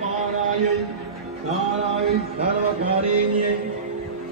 पारायै तारायै सर्वकारेण्यै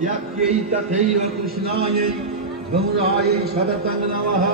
याक्यै तथैव कृष्णायै धूम्रायै सततं नमः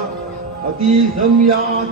अतिसंयातिरुद्रायै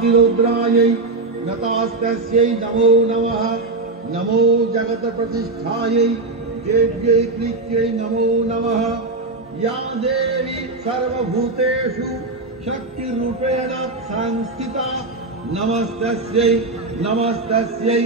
नतास्तस्यै नमो नमः नमो जगत्प्रतिष्ठायै देव्यै कृत्यै नमो नमः या देवी सर्वभूतेषु शक्तिरूपेण संस्थिता नमस्तस्यै नमस्तस्यै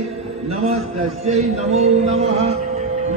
नमस्तस्यै नमो नमः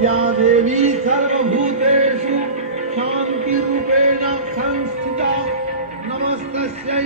या देवी सर्वभूतेषु शान्तिरूपेण संस्थिता नमस्तस्यै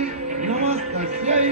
नमस्तस्यै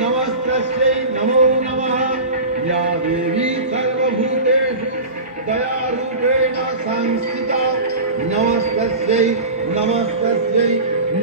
नमस्तस्यै नमो नमः या देवी सर्वभूतेषु दयारूपेण संस्थिता नमस्तस्यै नमस्तस्यै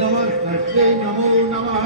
नमस्तस्यै नमो नमः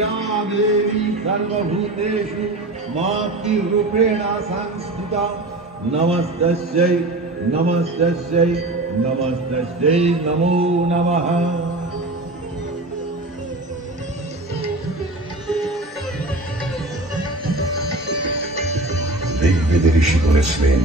या देवी सर्वभूतेषु मातृरूपेण संस्थिता नमस्तस्यै नमस्तस्यै नमस्तस्यै नमो नमः। ঋগ্বেদে ঋষি বলেছিলেন,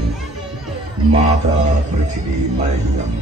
মাতা পৃথিবী মায়িনম,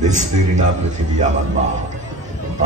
বিস্তীর্ণা পৃথিবী আমার মা।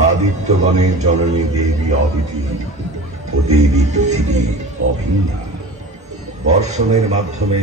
আদিত্যগণের জননী দেবী অদিতি ও দেবী পৃথিবী অভিন্না। বর্ষণের মাধ্যমে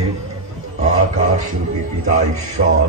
আকাশরূপী পিতা ঈশ্বর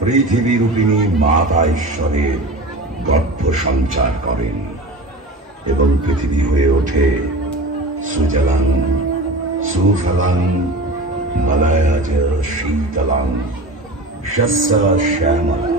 পৃথিবী রূপিণী মাতা ঈশ্বরের গর্ভ সঞ্চার করেন এবং পৃথিবী হয়ে ওঠে সুজলাং সুফলাং মলয়জ শীতলাং শস্য শ্যামলা।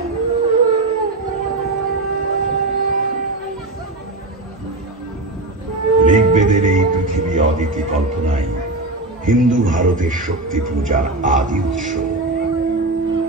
ঋগ্বেদের এই পৃথিবী অদিতি কল্পনায় হিন্দু ভারতের শক্তি পূজার আদি উৎস।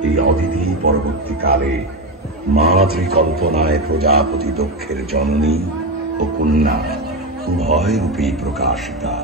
এই অদিতি পরবর্তীকালে মাতৃকল্পনায় প্রজাপতি দক্ষের জননী ও কন্যা উভয় রূপেই প্রকাশিতা।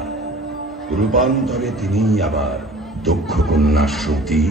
রূপান্তরে তিনি আবার দক্ষ কন্যা সতী,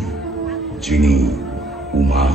যিনি উমা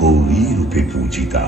গৌরী রূপে পূজিতা।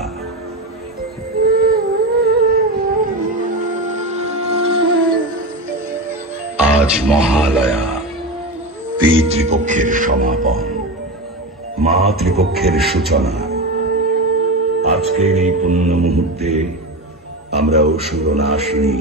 আজ মহালয়া, পিতৃপক্ষের সমাপন, মাতৃপক্ষের সূচনা। আজকের এই পুণ্য মুহূর্তে আমরা অসুর নাশিনী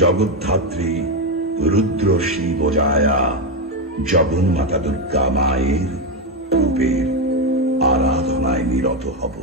জগদ্ধাত্রী রুদ্র শিবজায়া জগন্মাতা দুর্গা মায়ের রূপের আরাধনায় নিরত হব।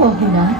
কহনাথ,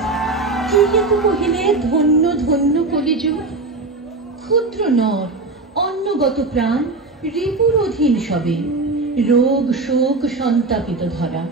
কি হেতু কহিলে ধন্য ধন্য কলিযুগ? ক্ষুদ্র নর, অন্নগত প্রাণ, রিপুর অধীন সবে, রোগ শোক সন্তাপিত ধরা,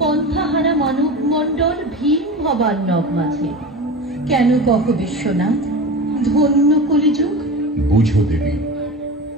পন্থাহারা মানব মণ্ডল ভীম ভবান্নব মাঝে। কেন কহ বিশ্বনাথ, ধন্য কলিযুগ? বুঝো দেবী,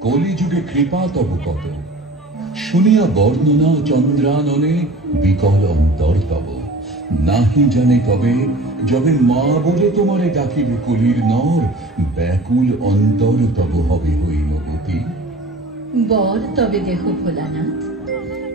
কলিযুগে কৃপা তব কত, শুনিয়া বর্ণনা চন্দ্রাননে বিকল অন্তর তব। নাহি জানে কবে যবে মা বলে তোমারে ডাকিবে কলির নর, ব্যাকুল অন্তর তব হবে হৈমবতী। বর তবে দেহ ভোলানাথ,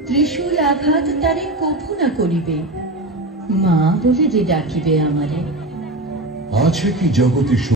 ত্রিশূল আঘাত তারে কভু না করিবে, মা বলে যে ডাকিবে আমারে। আছে কি জগতে